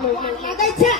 लगे छे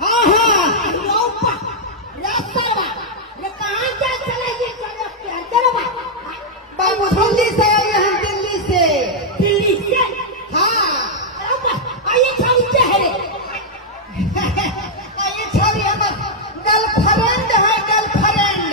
हां हां रोपा रसवा ये कहां जा चले ये चलो बाबू दिल्ली से आए हैं दिल्ली से हां आइए छाऊ चेहरे आइए छाऊ हमर गर्लफ्रेंड है गर्लफ्रेंड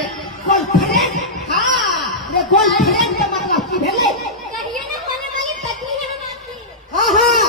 हां ये गर्लफ्रेंड का मतलब की भेले कहिए ना होने वाली पत्नी है हम आपकी। हां हां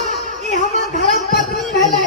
ये हमर धर्म पत्नी भेले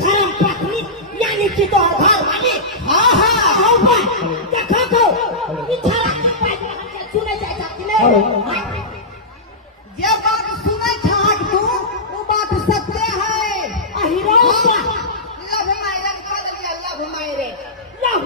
धर्म पत्नी यानी कि तो घर वाली हां हां हो देखो को इछारा सुने जाए सकले ये बात सुने छाट तू वो बात सत्य है अहिरो लव मैरिज कर लिया लव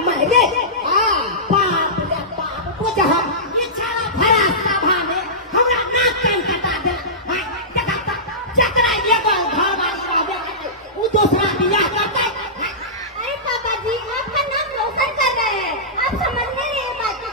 मैरिज हां बाप रे बाप को जहां इछारा भरा सभा में हमरा नाक कान कटा दे हां जकरा ये घर वाली रहबे वो दूसरा बियाह करता अरे पापा जी आपका नाम रोशन कर रहे हैं, आप समझ नहीं रहे बात को।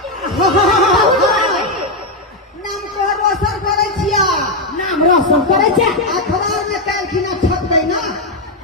नाम को रोशन करे छिया नाम रोशन करे छे अखबार में काल खिना छप दे ना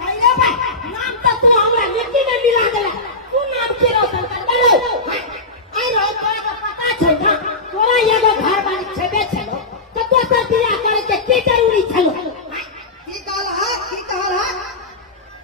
अरे भाई नाम तो तू हमरा मिट्टी में मिला देला तू नाम के रोशन कर दे आई रो तोरा का पता छै ना तोरा एगो घर वाली छेबे छलो तो दोसर बियाह करे के की जरूरी छलो की कहल है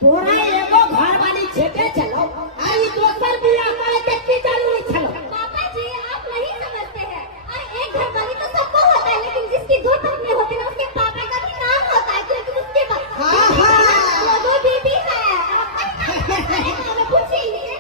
तोरा एगो घर वाली छेबे छलो आई दोसर बियाह करे के की जरूरी छलो पापा जी आप नहीं समझते हैं, और एक घर वाली तो सबको होता है, लेकिन जिसकी दो पत्नी होती है उसके पापा का भी नाम होता है, क्योंकि उसके पास वो बीबी है। पूछिए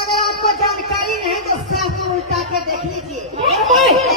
अगर आपको जानकारी नहीं तो साफ उल्टा के देख लीजिए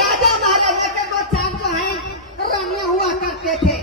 राजा महाराजा के दो चार जो है रानिया हुआ करते थे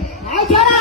छोरा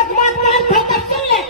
एक बात कान खोल कर सुन ले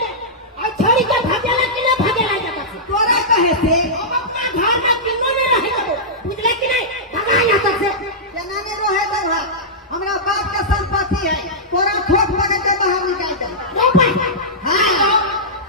और छोरी को भागेला कि ना भागेला जाता तोरा कहे से हम अपना घर में किन्नो में रहे जाबो बुझले कि नहीं भगा जाता से केना ने रहे देबा हमरा बाप का संपत्ति है तोरा ठोक लगे के बाहर निकाल दे हां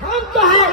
हम तो है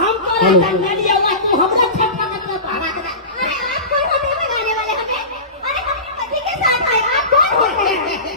हम तोरा कंगलिया हुआ तू हमरा ठोक लगे के बाहर आ जा अरे आप कौन होते हैं भगाने वाले हमें? अरे हम अपने पति के साथ आए, आप कौन होते हैं?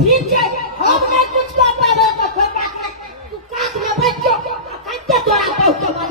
ठीक है हम नहीं कुछ कर पावे तो कोई बात नहीं तू काट में बैठ जा कंटे तोरा बहुत मार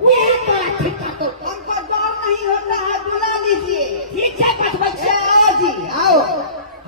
वो है तोरा ठीक कर दो हमको डर नहीं होता है बुला लीजिए ठीक है बस बच्चा जी आओ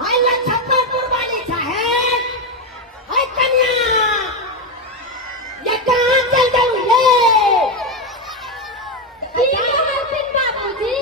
हाय ला छप्परपुर वाली है हाय कन्या ये कहां चल गई ले बाबूजी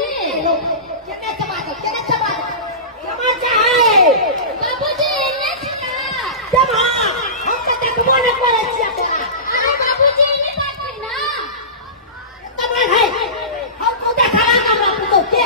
क्या चबा समाचार है बाबूजी इन्हें छिका। जब हम तो देखबो न करे छिया तोरा अरे बाबूजी इन्हें बात है ना। तब है हम तो देखावा कर तो के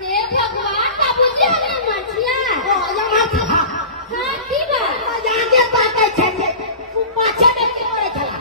हे भगवान बाबूजी हमें मछिया ओ यहाँ था हाँ की बात यहाँ के बात है छे तू पाछे में की करे छला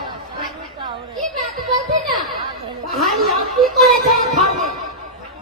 की बात बोलती ना। बाहर हम की करे छे घर में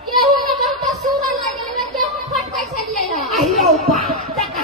गेहूं में बहुत सूरन लगे में गेहूं फट कैसे लिए रहा। अहिरो बा देखा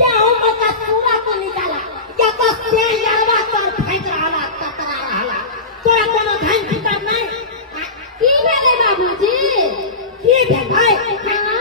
गेहूं में का सूरा को निकाला या तो से यावा तर फेंक रहा टकरा रहा तोरा कोनो धन फिकर नहीं की भेले बाबूजी? की भेल भाई हाँ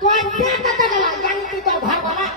तो से टकरा यानी कि तो घर वाला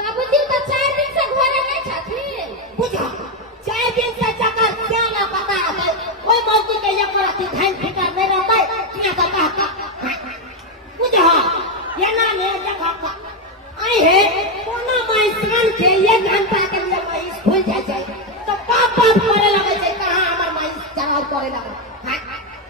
बाबूजी तो 4 दिन से घरे नहीं छथिन। बुझा 4 दिन से चक्कर क्या ना पता है ओए मौकी के एक रात धन फिकर नहीं रहता क्या कहता बुझा ये ना ने देखा आई है कोना माई सान के 1 घंटा के लिए माई भूल जाए तो पाप करे लगे छै कहां हमर माई चढ़ाव करे लगे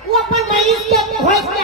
वो अपन माई के भोज के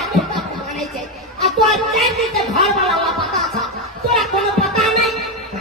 माने छै आ तो 4 दिन से घर वाला पता था तोरा कोनो पता नहीं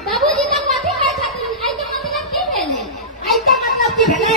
बाबूजी तो कथी कहै छथिन? आई के मतलब की भेले? आई का मतलब की भेलै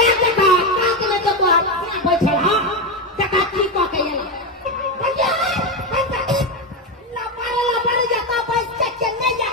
ए देखा काक में तो तोरा बैठल हां देखा की कह के एला भैया ला पार जाता बस के नहीं जा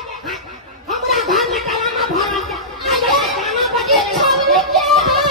हमरा घर में करामा भरा के आ जा गाना बजे छवली क्या है?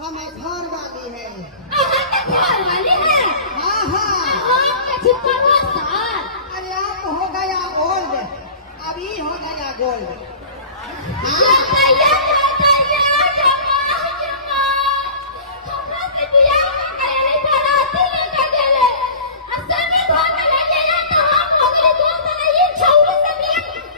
हम घर वाली है अहाँ के घर वाली है? हां हां आप के छिपा सर। अरे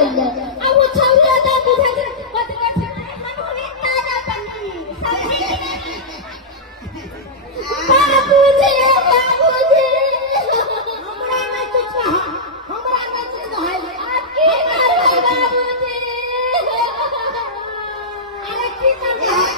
गई है। अब वो छौरी आता बुझा के मत कर हम हुए ताजा बनती बाबूजी बाबूजी हमरा नहीं कुछ कहा, हमरा नहीं कुछ कहा। आपकी घर है बाबूजी। अरे की कर रहा है?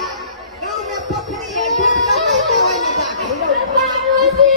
गाँव में पोखरी है, डूब जाते हैं तो वहीं जाके। बाबूजी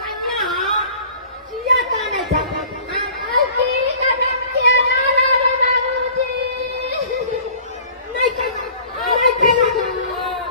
कन्या किया काने जाता? आपकी कदम क्या नाम है बाबूजी। नहीं करना।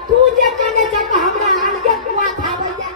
तू जे काने जाता हमरा अलगे कुआ था भैया।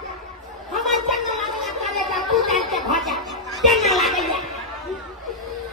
हम चंग लगला करेगा, तू जाके भजा। चंग लगेगा।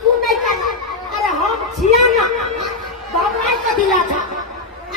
तू नहीं करना। अरे हम छिया ना। बाबा का दिला था।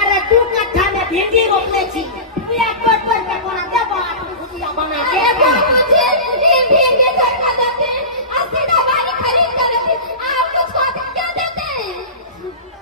अरे 2 कट्ठा में भिंडी रोपले छी। एक पर के बना दे बात भुजिया बना के। बाबूजी ये भीगे घर का देते और सीधा बाली खरीद कर देते। आप कुछ बात क्या देते हैं?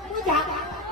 बुझा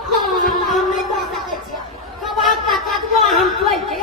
हम नहीं कर सके छी। कबाब का कदवा हम कोई के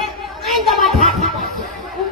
आई दबा ठाठा।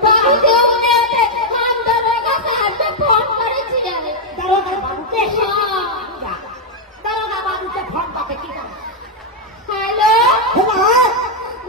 बाबूजी उन्हें आते हम दरोगा साहब को फोन करे छिए। दरोगा बाबू के हाँ दरोगा बाबू के फोन करके की कर? हेलो हुआ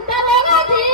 दरोगा जी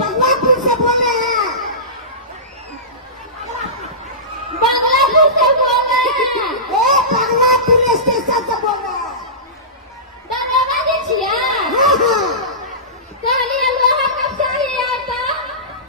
बंगलापुर से बोले हैं। बांग्लादेश से बोल रहे हैं। ए बंगलापुर स्टेशन से बोल रहे हैं। दरोगा जी छिया हाँ हाँ कहलिए लोहा कब चाहिए आपका?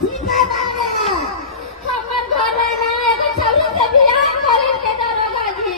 ठीक है बाबू। हमर घर है ना एगो छौरी से बियाह करे के दरोगा जी।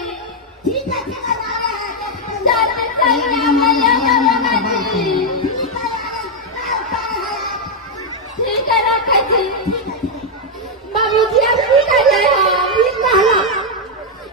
ठीक है जा रहे हैं। जल्दी चलिए भैया दरोगा जी। ठीक है ठीक है रखे जी। बाबूजी अब की कर रहे हो? ठीक कहला।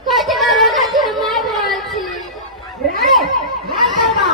कैसे दरोगा जी हमार बोल छी। रे हां करवा।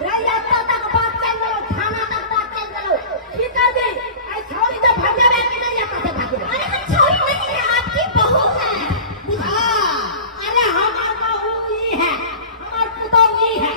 रे यात्रा तक बात चल गयो, थाना तक बात चल गयो। ठीक कर दे। आई छोरी तो भगे बैठ के नहीं जाता भागे। अरे हम छौरी नहीं है आपकी बहू है। हां अरे हमार बहू ही है, हमार पुतौह ही है।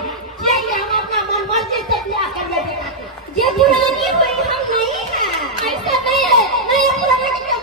ये हम अपना मन मर्जी से बियाह कर ले बेटा के। ये पुरानी हुई हम नहीं है। ऐसा नहीं है नहीं पुरानी की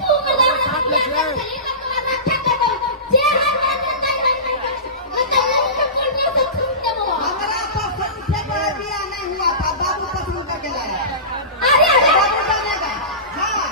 तू मला बियाह कर सही तो तुम्हारा रक्षा करो। जे हम नहीं नहीं मतलब के बोलने से सुन के वो। हमरा पसंद से कोई बियाह नहीं हुआ था, बाबू पसंद करके लाया। अरे अरे बाबू जानेगा। हां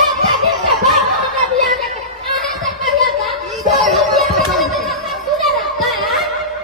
एक दिन से बाबू का बियाह कर आने से पहले का तो बियाह करने से सब सुना रहता है।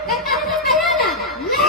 कहता है पहले ना ले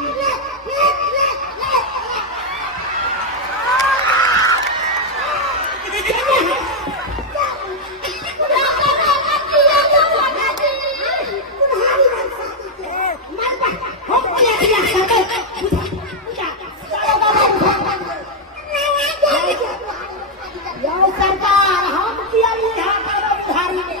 सरकार हम किया बुधारी में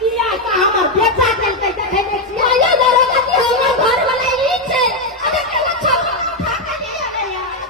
किया का हमर बेटा चलते देखे नहीं छियै। आया दरोगा जी हमर घर वाला ई छे। अबे केला छौरा उठा के ले आले यार।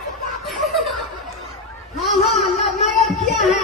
हाँ हाँ मैरिज किया है।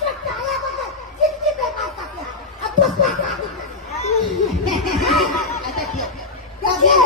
सच्चाया बता जिंदगी पे बात करते हैं। अब तो ऐसा किया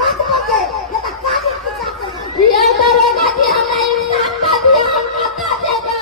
मत बोले ये तो कागज की चाप ये दरोगा जी हमें इंसाफ का दिया हम बता देबे।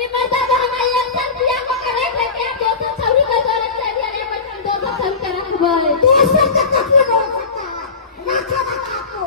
ई मतलब हमें इलेक्शन दिया को करे थे के 200 छौरी का जरूरत है दिया बच्चन 200 छौरी के रखबै। दूसरे का कत्ल हो सकता है। रखेगा आपको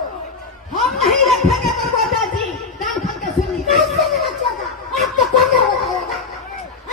हम नहीं रखेंगे दरवाजा जी। दान फल के सुनी कैसे रखेगा? अब तो कौन होगा?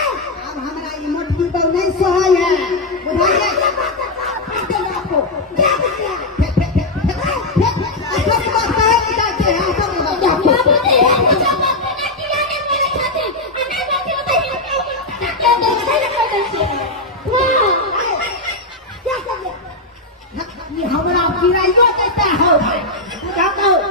अब हमारा ये मोटी तो नहीं सहाय है। बुझाइए क्या बात है? आपको क्या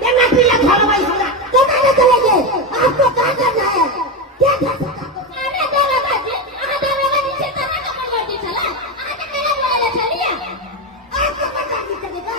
देना चाहिए घर में होगा तो कहने चलेंगे आपको क्या करना है क्या कर सकते अरे दादा जी आधा दादा जी से तना का मर्जी चला आधा कला बोले चलिए आपको पता नहीं चलेगा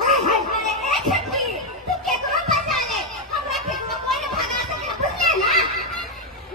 हाय अरे ए छठी तू के करो फंसा ले हमरा खेत में कोई न भागा सके बुझले ना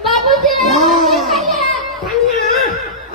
बाबूजी कहिए कन्या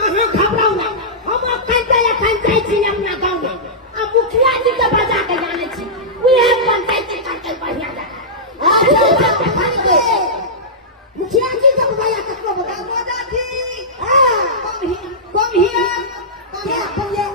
अहाँ घबराओ ना हम पंचायत छी अपना गांव में अब मुखिया जी के बजा के जाने छी वे पंचायत करके बढ़िया जा मुखिया जी के बजा के को बता बजा थी कम हिया क्या कहिए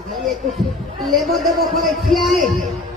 अगर ये कुछ लेबो देबो करे छियाए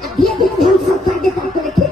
अब ये भी हम सब करके करके रखे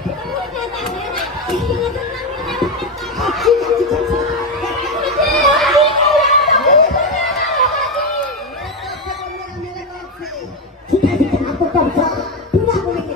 आपको कब था पूरा बोलेंगे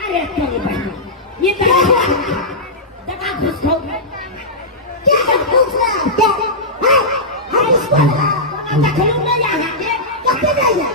अरे तेरी बहन ये क्या हुआ दबा घुस खाओ क्या घुस रहा क्या है इसको आता खलूंगा यहाँ के कब जाइए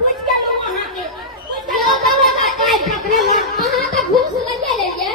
कुछ कर लो वहाँ के कुछ कर लो दबा का पकड़े लो वहां तक घूम सुन ले ले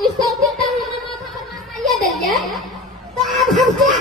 इस सब दिन तक हम माथा पर माथा ये दे ले तो अब हम क्या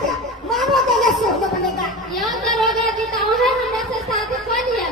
करें मानो तो ये सोच बनेगा यहाँ दरोगा जी तो वहां हमरा से साथ कर लिया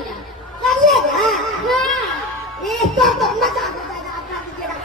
करिएगा हां ये तो मजा आ जाएगा अपना दीजिएगा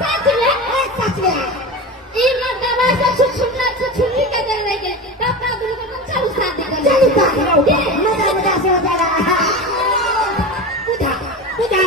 सच में सच में ई मत दवा से छुछुन्नी के दे रहे तब का दूर को चल शादी कर चल मजा मजा से हो जाएगा बुझा बुझा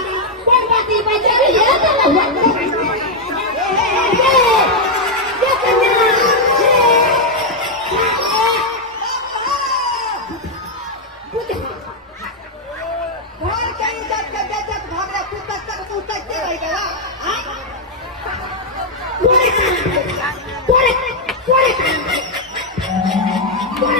कोई बात नहीं बचा ये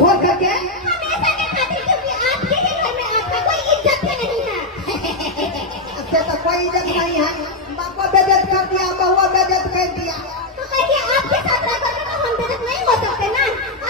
छोड़ करके हमेशा के खातिर क्योंकि आपके ही घर में आपका कोई इज्जत नहीं है अब तो कोई इज्जत नहीं है बापा बेइज्जत कर दिया बहुआ बेइज्जत कर दिया तो कहिए आपके साथ रहकर तो हम बेइज्जत नहीं हो सकते ना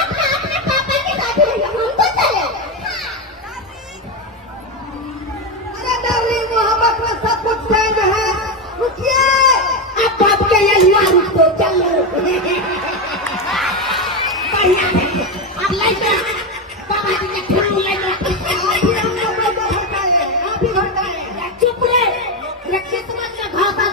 आप अपने पापा के साथ ही रहिए हम तो चले अरे डार्लिंग मोहब्बत में सब कुछ चेंज है रुकिए अब बाप के ये हुआ रुक दो चलो अब लाइट बाबा जी ने खुद लाइट आप ही हम लोग को भड़काए आप ही भड़काए